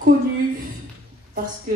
Connu parce que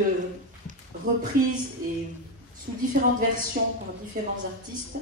reprise et sous différentes versions par différents artistes.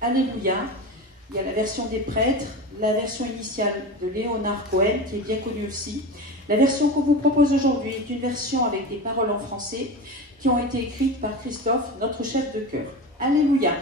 Alléluia. Il y a la version des prêtres, la version initiale de Léonard Cohen qui est bien connue aussi. La version qu'on vous propose aujourd'hui est une version avec des paroles en français qui ont été écrites par Christophe, notre chef de chœur. Alléluia.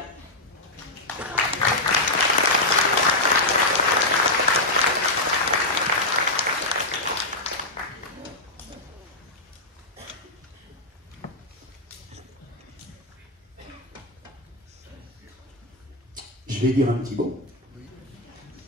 Je vais dire un petit mot.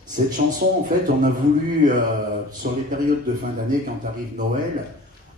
Cette chanson, en fait, on a voulu, sur les périodes de fin d'année, quand arrive Noël,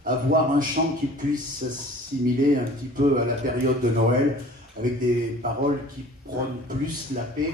avoir un chant qui puisse s'assimiler un petit peu à la période de Noël, avec des paroles qui prônent plus la paix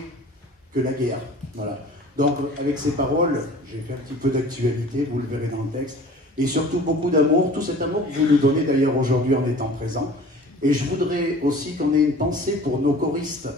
que la guerre. Voilà. Donc, avec ces paroles, j'ai fait un petit peu d'actualité, vous le verrez dans le texte, et surtout beaucoup d'amour, tout cet amour que vous nous donnez d'ailleurs aujourd'hui en étant présent. Et je voudrais aussi qu'on ait une pensée pour nos choristes,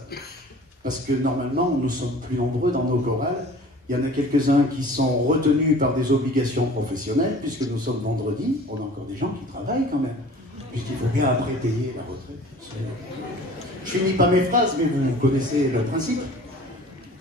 parce que normalement, nous sommes plus nombreux dans nos chorales. Il y en a quelques-uns qui sont retenus par des obligations professionnelles, puisque nous sommes vendredi. On a encore des gens qui travaillent quand même, puisqu'il faut bien après payer la retraite. Je finis pas mes phrases, mais vous connaissez le principe.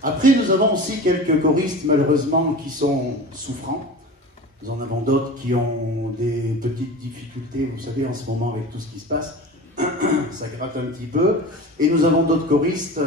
Après, nous avons aussi quelques choristes, malheureusement, qui sont souffrants. Nous en avons d'autres qui ont des petites difficultés, vous savez, en ce moment, avec tout ce qui se passe. Ça gratte un petit peu. Et nous avons d'autres choristes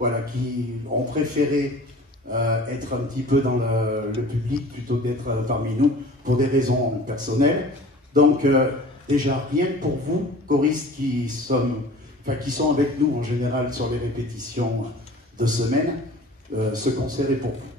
voilà, qui ont préféré être un petit peu dans le public plutôt que d'être parmi nous pour des raisons personnelles. Donc déjà, rien que pour vous, choristes qui sont avec nous en général sur les répétitions de semaine, ce concert est pour vous.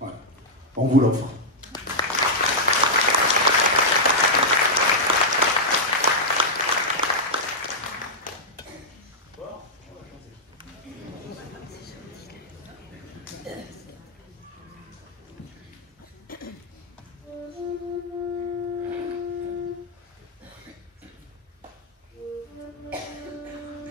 Voilà. On vous l'offre.